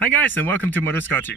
Hi guys, and welcome to Motorskati.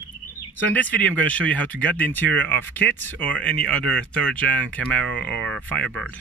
So in this video I'm going to show you how to gut the interior of KITT or any other 3rd gen Camaro or Firebird.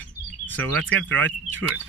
So let's get right to it.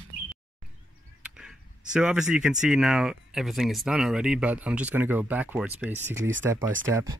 So obviously you can see now everything is done already, but I'm just going to go backwards basically step by step.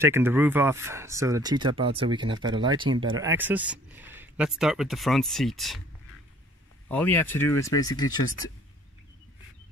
Taking the roof off, so the T-top out so we can have better lighting and better access. Let's start with the front seat. All you have to do is basically just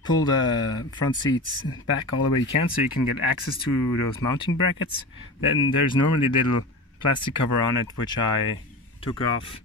pull the front seats back all the way you can so you can get access to those mounting brackets. Then there's normally a little plastic cover on it which I took off,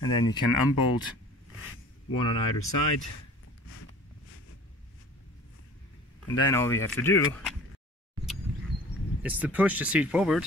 and then you can unbolt one on either side, and then all you have to do is to push the seat forward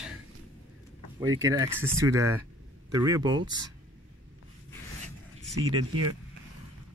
where you get access to the rear bolts. See that here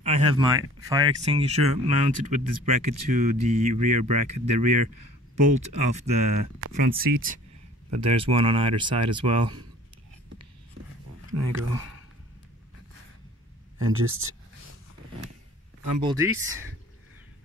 I have my fire extinguisher mounted with this bracket to the rear bracket, the rear bolt of the front seat, but there's one on either side as well. There you go. And just unbolt these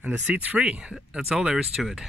and the seat's free. That's all there is to it.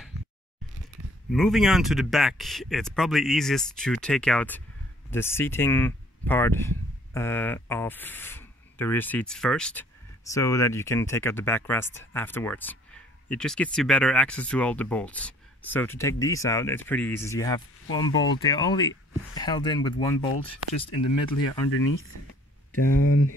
Moving on to the back, it's probably easiest to take out the seating part of the rear seats first, so that you can take out the backrest afterwards. It just gets you better access to all the bolts. So to take these out, it's pretty easy. You have one bolt, they're only held in with one bolt, just in the middle here underneath. Down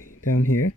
here.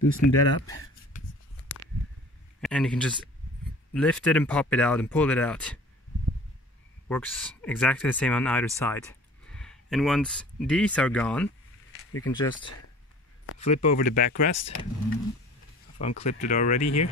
Loosen that up. And you can just lift it and pop it out and pull it out. Works exactly the same on either side. And once these are gone, you can just flip over the backrest. I've unclipped it already here.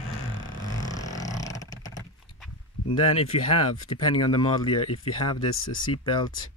And then if you have, depending on the model here, if you have this seatbelt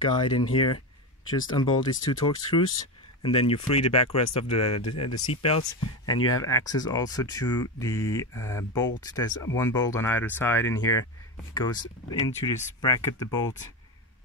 guide in here, just unbolt these 2 torque screws and then you free the backrest of the seat belts, and you have access also to the bolt. There's one bolt on either side in here. It goes into this bracket, the bolt,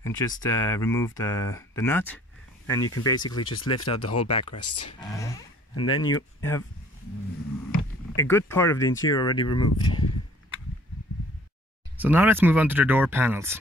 and just remove the nut, and you can basically just lift out the whole backrest. And then you have a good part of the interior already removed. So now let's move on to the door panels.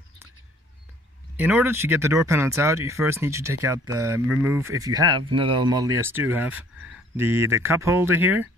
In order to get the door panels out, you first need to take out remove, if you have, not all model years do have, the cup holder here.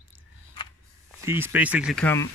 These basically come,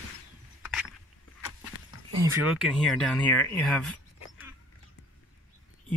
if you look in here, down here, you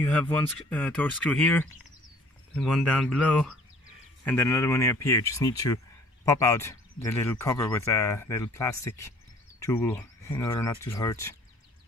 have one torque screw here, and one down below, and then another one up here. Just need to pop out the little cover with a little plastic tool in order not to hurt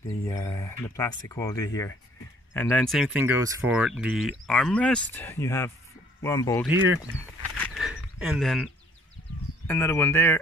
the plastic quality here. And then same thing goes for the armrest. You have one bolt here, and then another one there,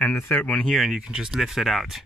and the third one here, and you can just lift it out.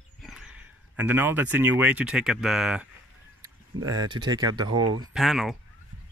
And then all that's in your way to take out the whole panel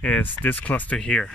is this cluster here.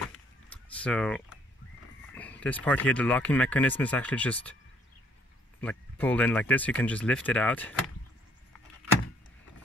So this part here, the locking mechanism, is actually just like pulled in like this. You can just lift it out.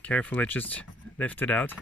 Carefully just lift it out.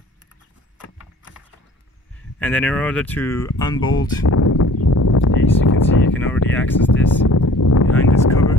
And then in order to unbolt these, you can see you can already access this behind this cover.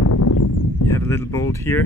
You have a little bolt here,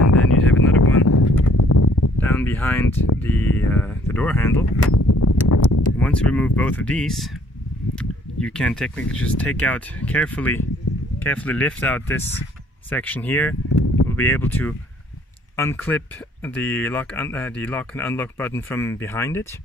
and then you have another one down behind the door handle. And once you remove both of these, you can technically just take out, carefully lift out this section here. We'll be able to unclip the lock and unlock button from behind it.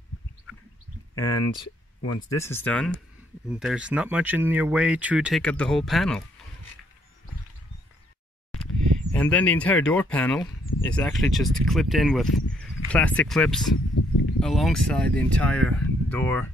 And once this is done, there's not much in your way to take out the whole panel. And then the entire door panel is actually just clipped in with plastic clips alongside the entire door.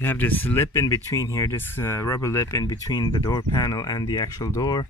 You have this lip in between here, this rubber lip in between the door panel and the actual door.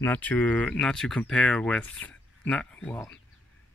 Not to compare with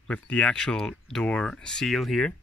with the actual door seal here.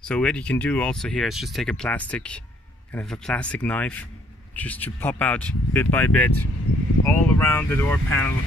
So what you can do also here is just take a plastic knife, just to pop out bit by bit all around the door panel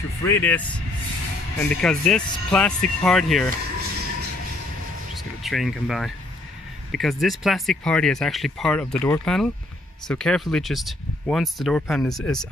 to free this. And because this plastic part here, just got a train come by, because this plastic part here is actually part of the door panel, so carefully just once the door panel is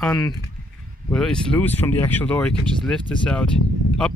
well, it's loose from the actual door, you can just lift this out up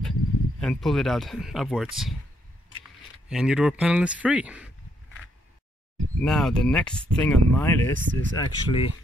and pull it out upwards, and your door panel is free. Now the next thing on my list is actually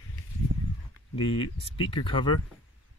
the speaker cover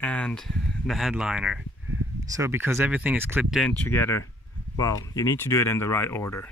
and the headliner. So because everything is clipped in together, well, you need to do it in the right order.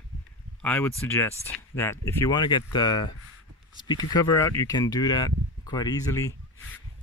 I would suggest that if you want to get the speaker cover out, you can do that quite easily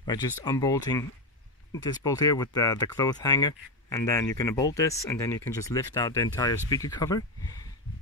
by just unbolting this bolt here with the cloth hanger, and then you can bolt this, and then you can just lift out the entire speaker cover,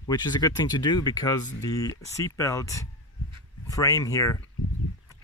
which is a good thing to do because the seatbelt frame here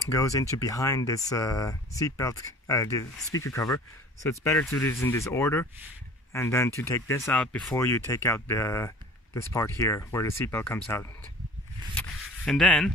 goes into behind this seatbelt, the speaker cover. So it's better to do this in this order, and then to take this out before you take out this part here where the seatbelt comes out. And then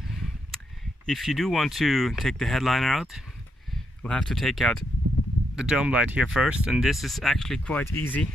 if you do want to take the headliner out, you'll have to take out the dome light here first, and this is actually quite easy.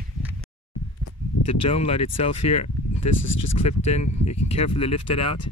The dome light itself here, this is just clipped in. You can carefully lift it out,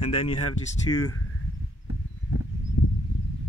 and then you have these two,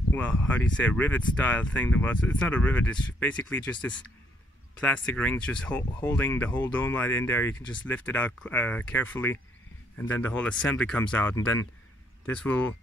well, how do you say, rivet style thing. It's not a rivet, it's basically just this plastic ring just holding the whole dome light in there. You can just lift it out carefully, and then the whole assembly comes out, and then this will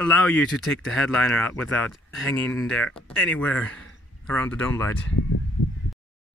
allow you to take the headliner out without hanging in there anywhere around the dome light.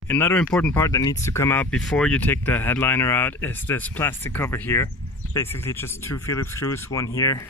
Another important part that needs to come out before you take the headliner out is this plastic cover here. It's basically just 2 Phillips screws, one here,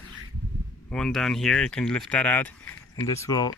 one down here. You can lift that out, and this will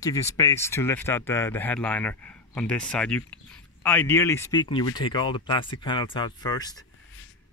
give you space to lift out the headliner on this side. Ideally speaking, you would take all the plastic panels out first,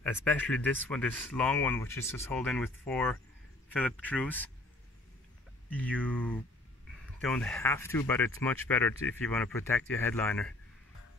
especially this one, this long one, which is just held in with 4 Phillips screws. You don't have to, but it's much better if you want to protect your headliner.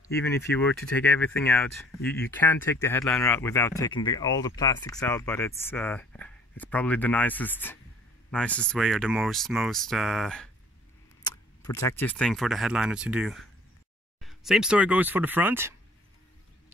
Even if you were to take everything out, you can take the headliner out without taking all the plastics out, but it's probably the nicest way, or the most protective thing for the headliner to do. Same story goes for the front.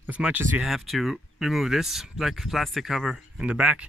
As much as you have to remove this black plastic cover in the back,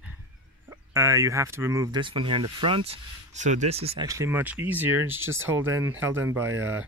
you have to remove this one here in the front. So this is actually much easier. It's just held in by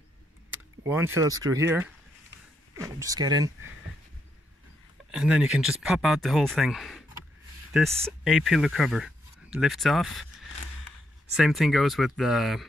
1 Phillips screw here. Just get in, and then you can just pop out the whole thing. This A-pillar cover lifts off. Same thing goes with the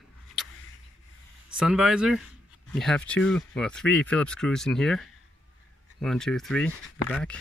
sun visor. You have 3 Phillips screws in here. 1, 2, 3, the back.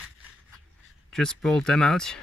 Just bolt them out,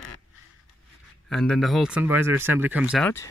and then the whole sun visor assembly comes out.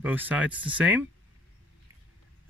Both sides the same.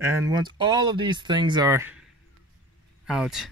And once all of these things are out,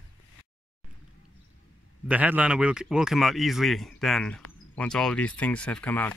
the headliner will come out easily then, once all of these things have come out.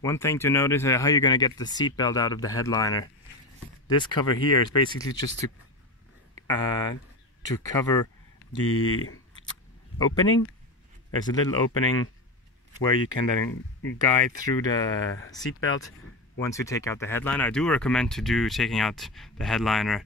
One thing to notice is how you're going to get the seat belt out of the headliner. This cover here is basically just to cover the opening. There's a little opening where you can then guide through the seat belt once you take out the headliner. I do recommend taking out the headliner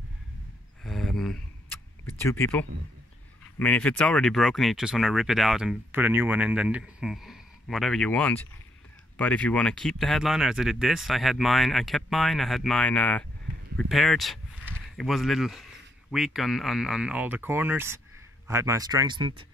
with 2 people. I mean, if it's already broken, you just want to rip it out and put a new one in, then whatever you want. But if you want to keep the headliner, as I did this, I kept mine. I had mine repaired. It was a little weak on all the corners. I had mine strengthened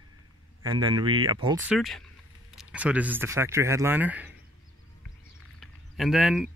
and then re-upholstered. So this is the factory headliner. And then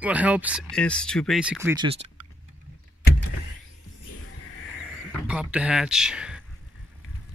what helps is to basically just pop the hatch,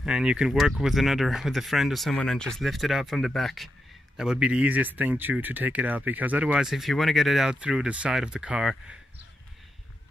and you can work with a friend or someone and just lift it out from the back. That would be the easiest thing to take it out, because otherwise, if you want to get it out through the side of the car,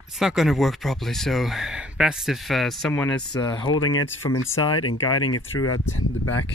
it's not going to work properly. So best if someone is holding it from inside and guiding it throughout the back.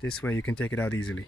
This way you can take it out easily.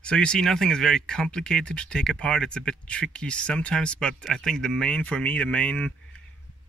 So you see, nothing is very complicated to take apart. It's a bit tricky sometimes, but I think the main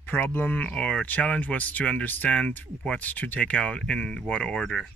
problem or challenge was to understand what to take out in what order.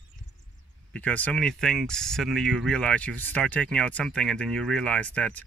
Because so many things, suddenly you realize, you start taking out something and then you realize that,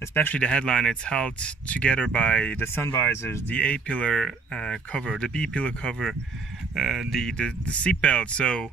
especially the headline, it's held together by the sun visors, the A-pillar cover, the B-pillar cover, the seat belt. So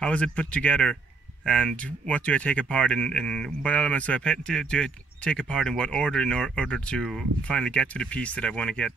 how is it put together, and what do I take apart in what elements do I take apart in what order in order to finally get to the piece that I want to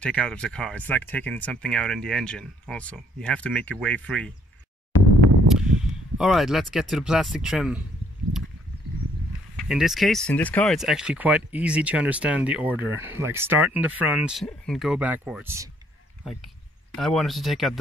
take out of the car. It's like taking something out in the engine also. You have to make your way free. Alright, let's get to the plastic trim. In this case, in this car, it's actually quite easy to understand the order. Like start in the front and go backwards. Like I wanted to take out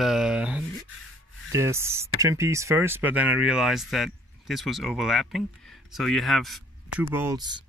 this trim piece first, but then I realized that this was overlapping. So you have two bolts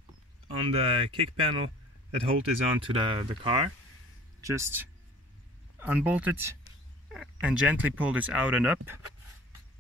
on the kick panel that hold this onto the car. Just unbolt it and gently pull this out and up.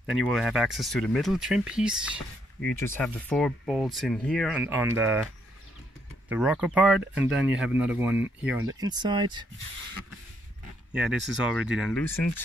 Then you will have access to the middle trim piece. You just have the 4 bolts in here on the rocker part, and then you have another one here on the inside. Yeah, this is already then loosened.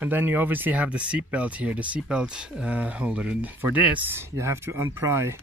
And then you obviously have the seat belt here, the seat belt holder. And for this, you have to unpry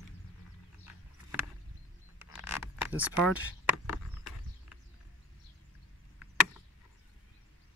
this part.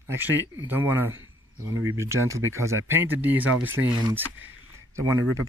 Actually, don't want to be a bit gentle because I painted these obviously, and don't want to rip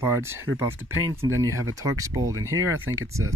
off the paint. And then you have a Torx bolt in here. I think it's a,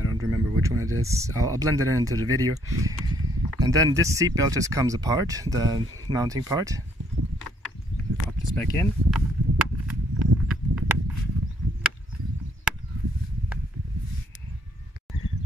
I don't remember which one it is. I'll blend it into the video. And then this seat belt just comes apart, the mounting part. Pop this back in.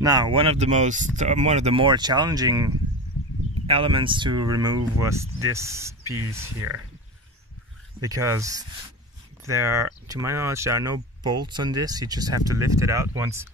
Now, one of the more challenging elements to remove was this piece here, because to my knowledge, there are no bolts on this. You just have to lift it out once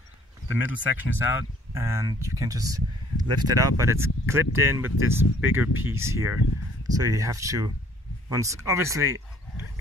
the middle section is out, and you can just lift it out, but it's clipped in with this bigger piece here. So you have to, once, obviously,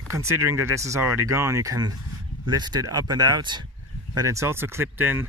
considering that this is already gone, you can lift it up and out, but it's also clipped in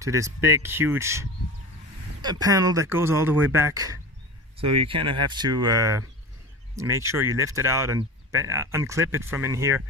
to this big, huge panel that goes all the way back. So you kind of have to make sure you lift it out and unclip it from in here,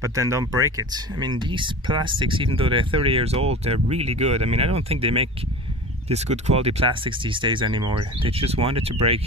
but then don't break it. I mean, these plastics, even though they're 30 years old, they're really good. I mean, I don't think they make this good quality plastics these days anymore. They just wanted to break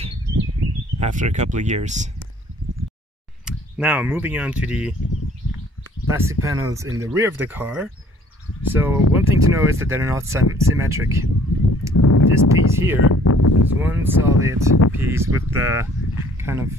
after a couple of years. Now, moving on to the plastic panels in the rear of the car. So one thing to know is that they're not symmetric. This piece here is one solid piece with the kind of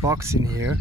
box in here,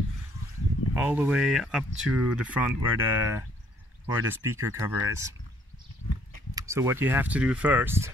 all the way up to the front where the speaker cover is. So what you have to do first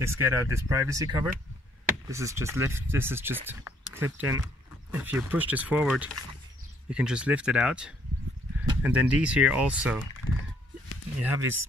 is get out this privacy cover. This is just clipped in. If you push this forward, you can just lift it out. And then these here also, you have this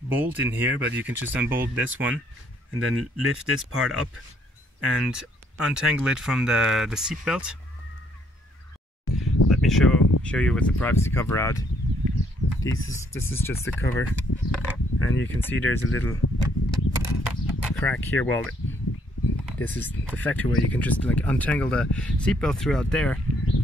bolt in here, but you can just unbolt this one and then lift this part up and untangle it from the seat belt. Let me show you with the privacy cover out. This is just the cover, and you can see there's a little crack here. Well, this is the factory way. You can just like untangle the seat belt throughout there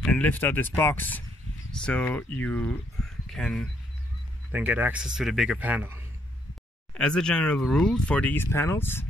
and lift out this box, so you can then get access to the bigger panel. As a general rule for these panels,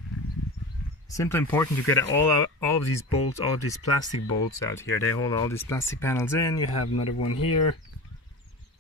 simply important to get all of these bolts, all of these plastic bolts out here. They hold all these plastic panels in. You have another one here,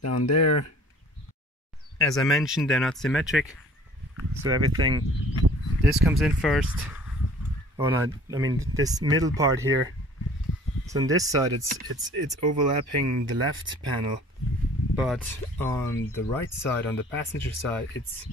down there. As I mentioned, they're not symmetric, so everything, this comes in first. Oh no, I mean this middle part here. So on this side it's overlapping the left panel, but on the right side, on the passenger side, it's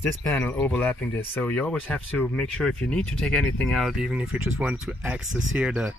this panel overlapping this. So you always have to make sure, if you need to take anything out, even if you just wanted to access here the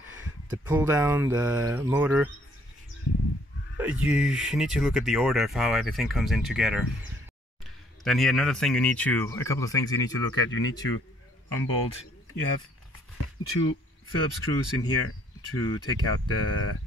pull down, the motor, you need to look at the order of how everything comes in together. Then here another thing a couple of things you need to look at. You need to unbolt. You have 2 Phillips screws in here to take out the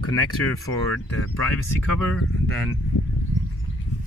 connector for the privacy cover. Then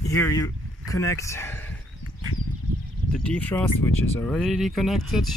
here you connect the defrost, which is already deconnected,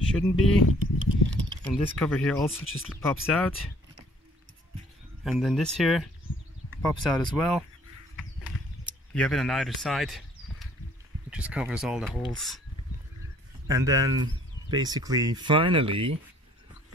shouldn't be, and this cover here also just pops out, and then this here pops out as well. You have it on either side. It just covers all the holes, and then basically finally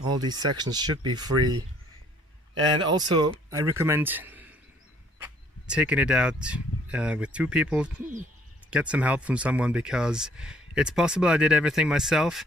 all these sections should be free. And also I recommend taking it out with two people. Get some help from someone, because it's possible I did everything myself,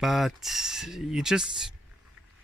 but you just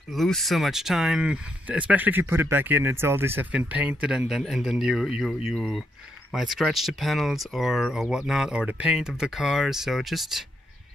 lose so much time, especially if you put it back in. It's all these have been painted, and then you might scratch the panels or whatnot, or the paint of the car. So just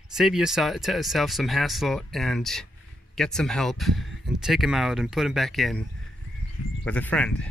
save yourself some hassle and get some help and take them out and put them back in with a friend.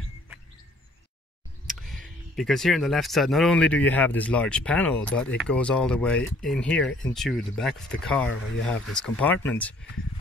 Because here on the left side, not only do you have this large panel, but it goes all the way in here into the back of the car, where you have this compartment.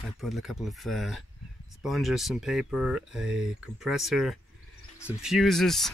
I put a couple of sponges, some paper, a compressor, some fuses.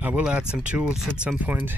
I will add some tools at some point,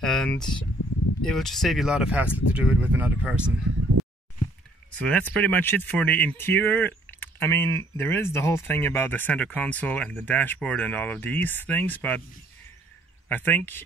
and it will just save you a lot of hassle to do it with another person. So that's pretty much it for the interior. I mean, there is the whole thing about the center console and the dashboard and all of these things, but I think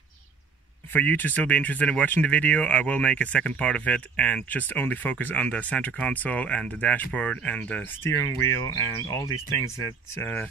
for you to still be interested in watching the video, I will make a second part of it and just only focus on the center console and the dashboard and the steering wheel and all these things that,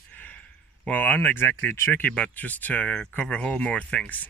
well, aren't exactly tricky, but just cover a whole more things.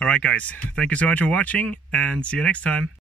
Alright guys, thank you so much for watching, and see you next time.